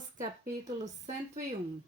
Salmos capítulo 101.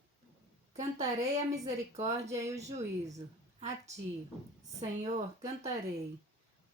Cantarei a misericórdia e o juízo. A ti, Senhor, cantarei.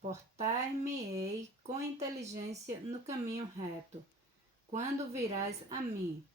Portar-me-ei com inteligência no caminho reto. Quando virás a mim,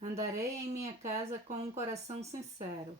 andarei em minha casa com um coração sincero.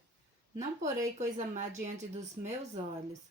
Não porei coisa má diante dos meus olhos.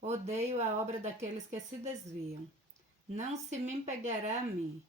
Odeio a obra daqueles que se desviam. Não se me pegará a mim.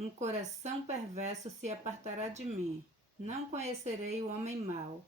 Um coração perverso se apartará de mim. Não conhecerei o homem mau.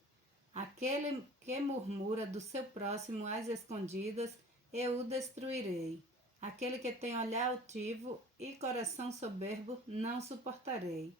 Aquele que murmura do seu próximo às escondidas, eu o destruirei. Aquele que tem olhar altivo e coração soberbo, não suportarei.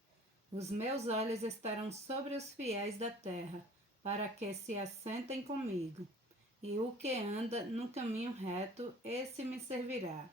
Os meus olhos estarão sobre os fiéis da terra, para que se assentem comigo. E o que anda no caminho reto, esse me servirá.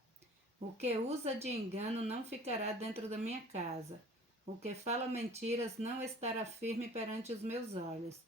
O que usa de engano não ficará dentro da minha casa. O que fala mentiras não estará firme perante os meus olhos.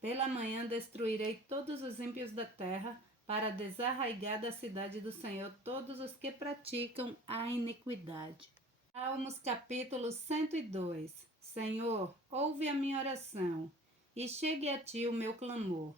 Pela manhã destruirei todos os ímpios da terra, para desarraigar da cidade do Senhor todos os que praticam a iniquidade. Salmos capítulo 102. Senhor, ouve a minha oração, e chegue a ti o meu clamor.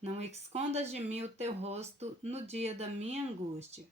Não escondas de mim o teu rosto no dia da minha angústia.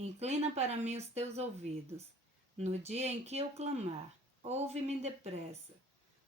Inclina para mim os teus ouvidos. No dia em que eu clamar, ouve-me depressa.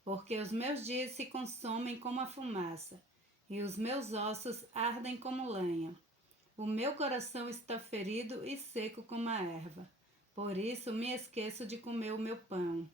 Porque os meus dias se consomem como a fumaça, e os meus ossos ardem como lenha. O meu coração está ferido e seco como a erva. Por isso me esqueço de comer o meu pão.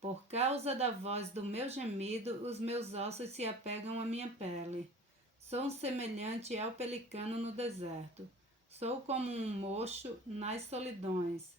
Por causa da voz do meu gemido, os meus ossos se apegam à minha pele. Sou semelhante ao pelicano no deserto. Sou como um mocho nas solidões.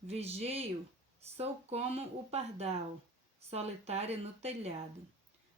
Vigio, sou como o pardal, solitário no telhado.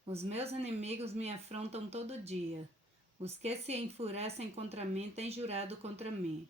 Os meus inimigos me afrontam todo dia. Os que se enfurecem contra mim têm jurado contra mim.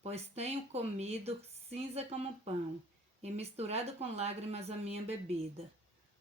Pois tenho comido cinza como pão, e misturado com lágrimas a minha bebida.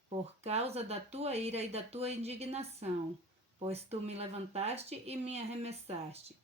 Por causa da tua ira e da tua indignação, pois tu me levantaste e me arremessaste.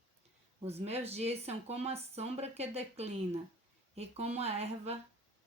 Os meus dias são como a sombra que declina, e como a erva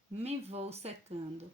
me vou secando.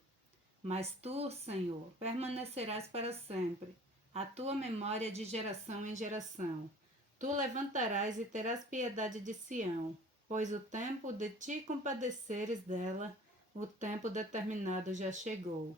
Mas tu, Senhor, permanecerás para sempre. A tua memória de geração em geração. Tu levantarás e terás piedade de Sião, pois o tempo de te compadeceres dela, o tempo determinado já chegou.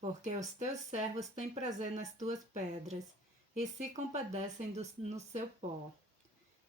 Porque os teus servos têm prazer nas tuas pedras, e se compadecem no seu pó.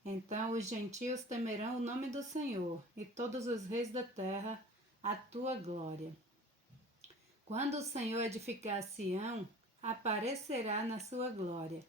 Então os gentios temerão o nome do Senhor, e todos os reis da terra a tua glória. Quando o Senhor edificar Sião, aparecerá na sua glória.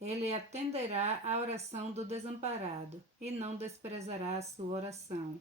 Ele atenderá à oração do desamparado, e não desprezará a sua oração.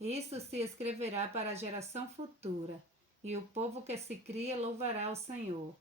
Isso se escreverá para a geração futura, e o povo que se cria louvará ao Senhor.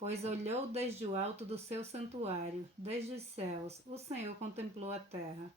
Pois olhou desde o alto do seu santuário, desde os céus, o Senhor contemplou a terra,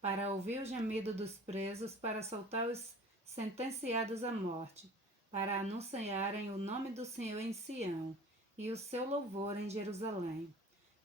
para ouvir o gemido dos presos, para soltar os sentenciados à morte, para anunciarem o nome do Senhor em Sião, e o seu louvor em Jerusalém,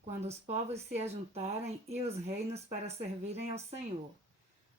quando os povos se ajuntarem e os reinos para servirem ao Senhor.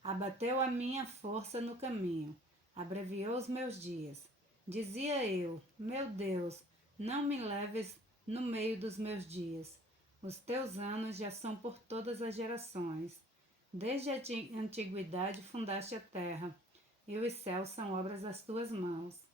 Abateu a minha força no caminho, abreviou os meus dias. Dizia eu, meu Deus, não me leves no meio dos meus dias. Os teus anos já são por todas as gerações. Desde a antiguidade fundaste a terra, e os céus são obras das tuas mãos.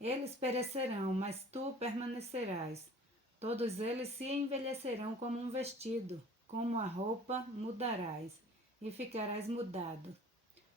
Eles perecerão, mas tu permanecerás. Todos eles se envelhecerão como um vestido, como a roupa mudarás, e ficarás mudado.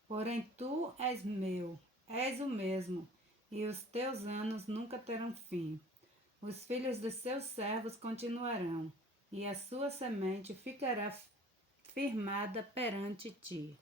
Porém tu és meu, és o mesmo, e os teus anos nunca terão fim. Os filhos dos seus servos continuarão, e a sua semente ficará firmada perante ti.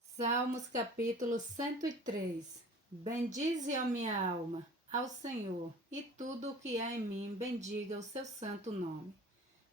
Salmos capítulo 103. Bendize, ó minha alma, ao Senhor, e tudo o que há em mim bendiga o seu santo nome.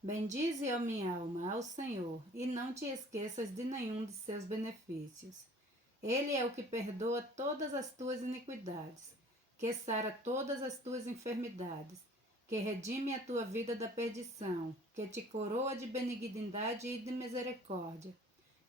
Bendize, ó minha alma, ao Senhor, e não te esqueças de nenhum de seus benefícios. Ele é o que perdoa todas as tuas iniquidades, que sara todas as tuas enfermidades, que redime a tua vida da perdição, que te coroa de benignidade e de misericórdia,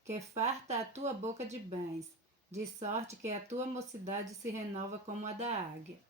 que farta a tua boca de bens, de sorte que a tua mocidade se renova como a da águia.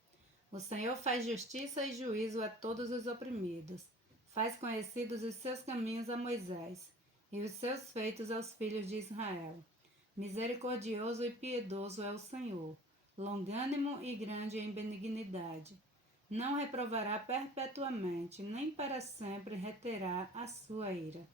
O Senhor faz justiça e juízo a todos os oprimidos. Faz conhecidos os seus caminhos a Moisés e os seus feitos aos filhos de Israel. Misericordioso e piedoso é o Senhor, longânimo e grande em benignidade. Não reprovará perpetuamente, nem para sempre reterá a sua ira.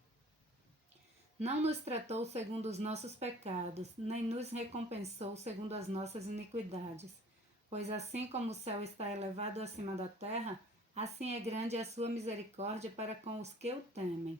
Não nos tratou segundo os nossos pecados, nem nos recompensou segundo as nossas iniquidades. Pois assim como o céu está elevado acima da terra, assim é grande a sua misericórdia para com os que o temem.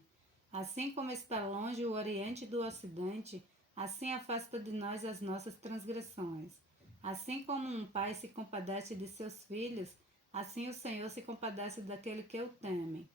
Assim como está longe o oriente do ocidente, assim afasta de nós as nossas transgressões. Assim como um pai se compadece de seus filhos, assim o Senhor se compadece daquele que o temem.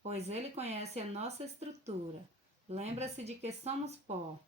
Pois ele conhece a nossa estrutura. Lembra-se de que somos pó.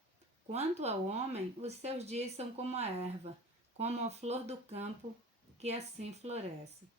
Quanto ao homem, os seus dias são como a erva, como a flor do campo, que assim floresce.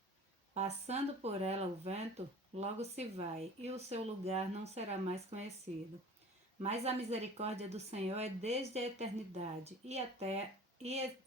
Passando por ela o vento, logo se vai, e o seu lugar não será mais conhecido. Mas a misericórdia do Senhor é desde a eternidade, e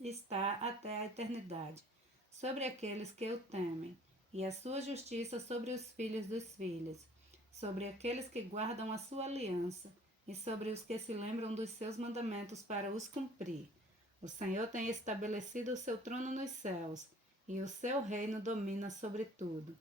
está até a eternidade, sobre aqueles que o temem, e a sua justiça sobre os filhos dos filhos, sobre aqueles que guardam a sua aliança, e sobre os que se lembram dos seus mandamentos para os cumprir. O Senhor tem estabelecido o seu trono nos céus, e o seu reino domina sobre tudo.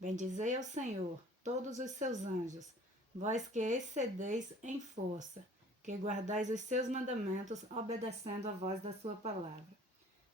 Bendizei ao Senhor, todos os seus anjos, vós que excedeis em força, que guardais os seus mandamentos, obedecendo a voz da sua palavra.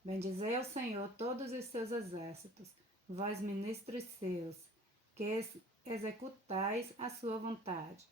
Bendizei ao Senhor todos os seus exércitos, vós ministros seus, que executais a sua vontade.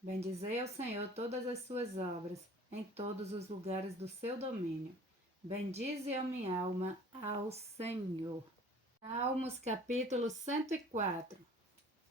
Bendizei ao Senhor todas as suas obras, em todos os lugares do seu domínio. Bendize a minha alma ao Senhor. Salmos capítulo 104.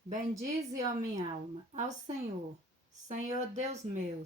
Bendize, ó minha alma, ao Senhor. Senhor Deus meu,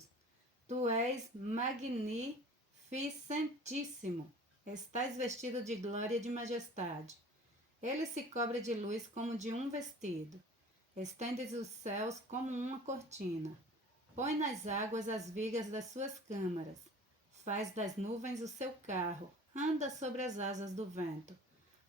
tu és magnificentíssimo. Estás vestido de glória e de majestade. Ele se cobre de luz como de um vestido. Estendes os céus como uma cortina. Põe nas águas as vigas das suas câmaras. Faz das nuvens o seu carro. Anda sobre as asas do vento.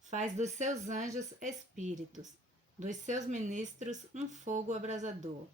Faz dos seus anjos espíritos, dos seus ministros um fogo abrasador.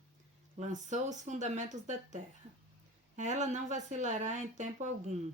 Lançou os fundamentos da terra. Ela não vacilará em tempo algum.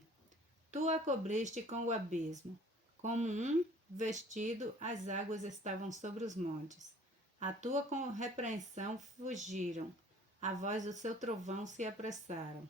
Tu a cobriste com o abismo. Como um vestido, as águas estavam sobre os montes. A tua repreensão fugiram. A voz do seu trovão se apressaram.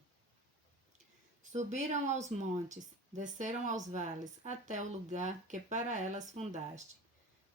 Subiram aos montes, desceram aos vales, até o lugar que para elas fundaste.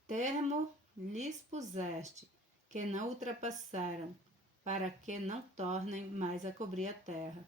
Termo lhes puseste, que não ultrapassaram, para que não tornem mais a cobrir a terra.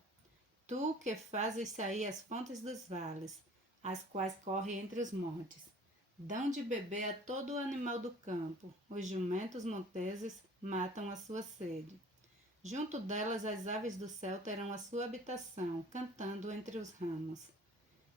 Tu que fazes sair as fontes dos vales, as quais correm entre os montes, dão de beber a todo o animal do campo, os jumentos monteses matam a sua sede. Junto delas as aves do céu terão a sua habitação, cantando entre os ramos.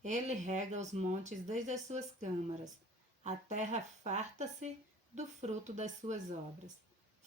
Ele rega os montes desde as suas câmaras. A terra farta-se do fruto das suas obras.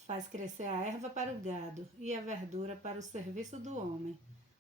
Faz crescer a erva para o gado e a verdura para o serviço do homem,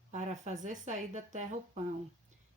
para fazer sair da terra o pão,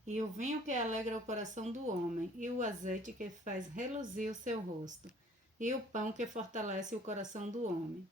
e o vinho que alegra o coração do homem, e o azeite que faz reluzir o seu rosto, e o pão que fortalece o coração do homem.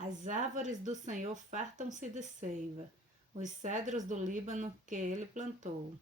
As árvores do Senhor fartam-se de seiva, os cedros do Líbano que ele plantou.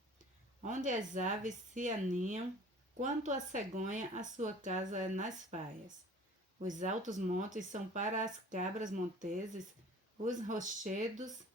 Onde as aves se aninham, quanto a cegonha, a sua casa é nas faias. Os altos montes são para as cabras monteses, os rochedos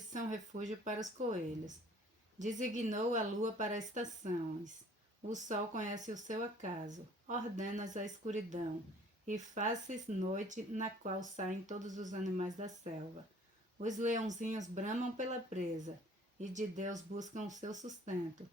são refúgio para os coelhos. Designou a lua para estações. O sol conhece o seu acaso, ordenas a escuridão, e fazes noite na qual saem todos os animais da selva. Os leãozinhos bramam pela presa, e de Deus buscam o seu sustento.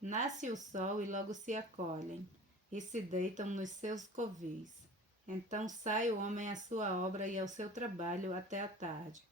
Nasce o sol e logo se acolhem, e se deitam nos seus covis. Então sai o homem à sua obra e ao seu trabalho até a tarde.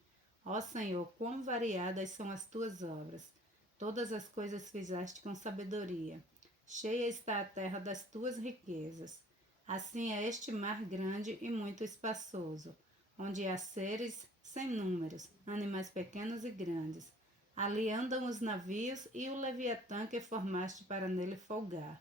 Ó Senhor, quão variadas são as tuas obras! Todas as coisas fizeste com sabedoria. Cheia está a terra das tuas riquezas. Assim é este mar grande e muito espaçoso, onde há seres sem números, animais pequenos e grandes. Ali andam os navios e o Leviatã que formaste para nele folgar.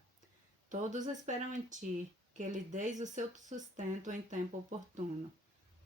Todos esperam em ti, que lhe deis o seu sustento em tempo oportuno.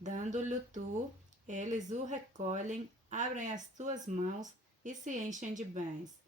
Dando-lhe tu, eles o recolhem, abrem as tuas mãos e se enchem de bens.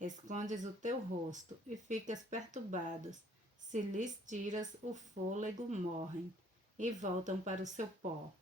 Escondes o teu rosto e ficas perturbados. Se lhes tiras o fôlego, morrem e voltam para o seu pó.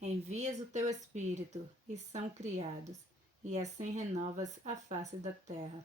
Envias o teu espírito e são criados, e assim renovas a face da terra.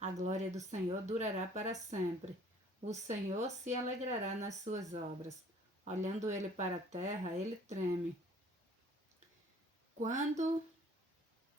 A glória do Senhor durará para sempre. O Senhor se alegrará nas suas obras. Olhando ele para a terra, ele treme.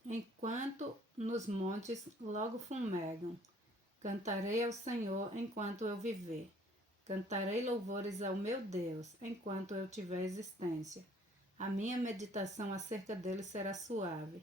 Enquanto nos montes logo fumegam, cantarei ao Senhor enquanto eu viver. Cantarei louvores ao meu Deus enquanto eu tiver existência. A minha meditação acerca dele será suave.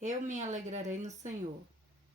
Eu me alegrarei no Senhor.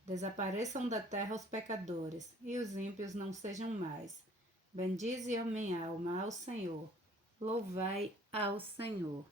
Desapareçam da terra os pecadores, e os ímpios não sejam mais. Bendize a minha alma ao Senhor. Louvai ao Senhor.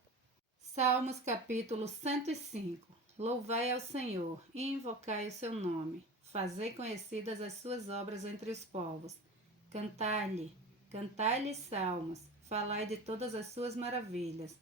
Salmos capítulo 105. Louvai ao Senhor e invocai o seu nome. Fazei conhecidas as suas obras entre os povos. Cantai-lhe salmos. Falai de todas as suas maravilhas.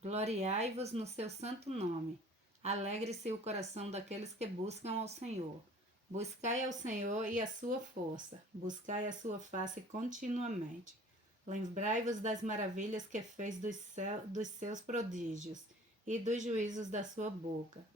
Gloriai-vos no seu santo nome. Alegre-se o coração daqueles que buscam ao Senhor. Buscai ao Senhor e a sua força. Buscai a sua face continuamente. Lembrai-vos das maravilhas que fez dos seus prodígios e dos juízos da sua boca.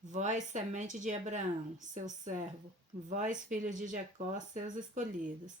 Vós, semente de Abraão, seu servo, vós, filhos de Jacó, seus escolhidos.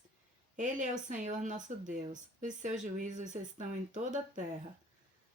Ele é o Senhor nosso Deus, os seus juízos estão em toda a terra.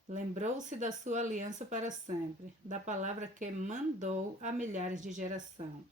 Lembrou-se da sua aliança para sempre, da palavra que mandou a milhares de geração,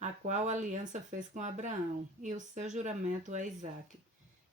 a qual aliança fez com Abraão e o seu juramento a Isaque,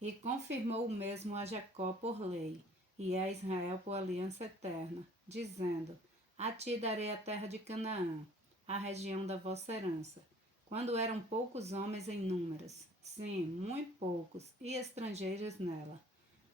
e confirmou o mesmo a Jacó por lei, e a Israel por aliança eterna, dizendo: a ti darei a terra de Canaã, a região da vossa herança, quando eram poucos homens em números, sim, muito poucos, e estrangeiros nela,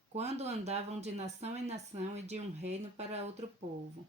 quando andavam de nação em nação e de um reino para outro povo.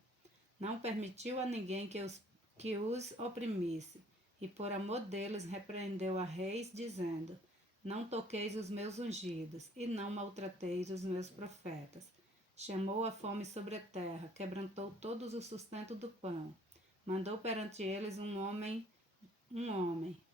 Não permitiu a ninguém que os oprimisse, e por amor deles repreendeu a reis, dizendo: não toqueis os meus ungidos, e não maltrateis os meus profetas. Chamou a fome sobre a terra, quebrantou todos o sustento do pão. Mandou perante eles um homem,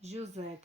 José,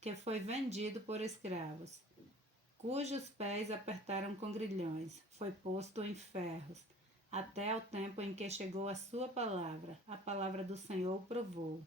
que foi vendido por escravos, cujos pés apertaram com grilhões, foi posto em ferros, até ao tempo em que chegou a sua palavra. A palavra do Senhor o provou.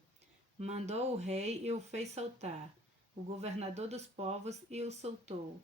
Mandou o rei e o fez soltar, o governador dos povos e o soltou.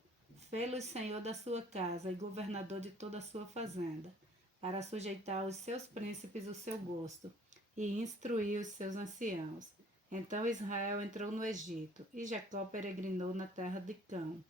Fê-lo senhor da sua casa e governador de toda a sua fazenda, para sujeitar aos seus príncipes o seu gosto e instruir os seus anciãos. Então Israel entrou no Egito, e Jacó peregrinou na terra de Cão.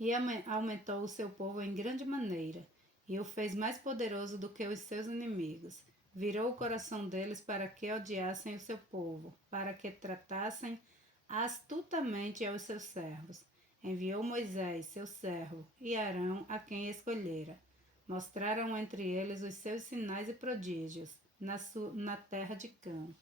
E aumentou o seu povo em grande maneira, e o fez mais poderoso do que os seus inimigos. Virou o coração deles para que odiassem o seu povo, para que tratassem astutamente aos seus servos. Enviou Moisés, seu servo, e Arão, a quem escolhera. Mostraram entre eles os seus sinais e prodígios, na terra de Cã.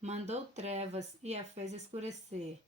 Mandou trevas e a fez escurecer.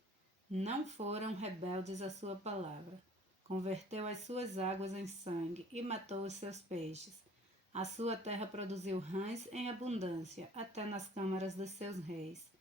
Não foram rebeldes à sua palavra. Converteu as suas águas em sangue e matou os seus peixes. A sua terra produziu rãs em abundância, até nas câmaras dos seus reis.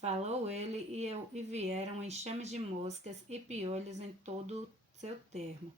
Falou ele e vieram enxames de moscas e piolhos em todo o seu termo.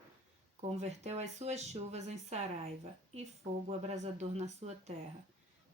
Converteu as suas chuvas em saraiva e fogo abrasador na sua terra.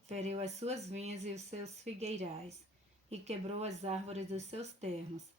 Feriu as suas vinhas e os seus figueirais, e quebrou as árvores dos seus termos.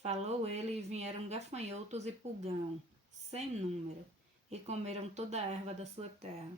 Falou ele e vieram gafanhotos e pulgão, sem número, e comeram toda a erva da sua terra,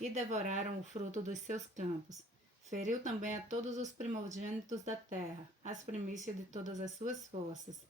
e devoraram o fruto dos seus campos. Feriu também a todos os primogênitos da terra, as primícias de todas as suas forças,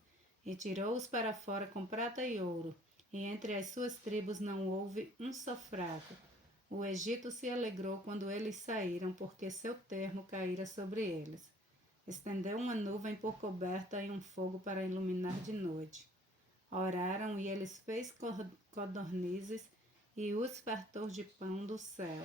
e tirou-os para fora com prata e ouro, e entre as suas tribos não houve um só fraco. O Egito se alegrou quando eles saíram, porque seu termo caíra sobre eles. Estendeu uma nuvem por coberta e um fogo para iluminar de noite. Oraram e eles fez codornizes e os fartou de pão do céu.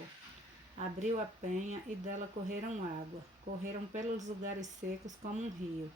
Abriu a penha e dela correram água, correram pelos lugares secos como um rio.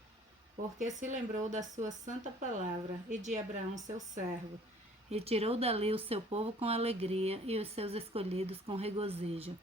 porque se lembrou da sua santa palavra e de Abraão seu servo, e tirou dali o seu povo com alegria e os seus escolhidos com regozijo,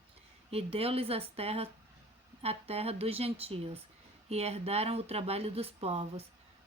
e deu-lhes a terra dos gentios, e herdaram o trabalho dos povos,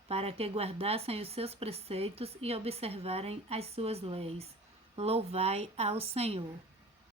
para que guardassem os seus preceitos e observarem as suas leis. Louvai ao Senhor.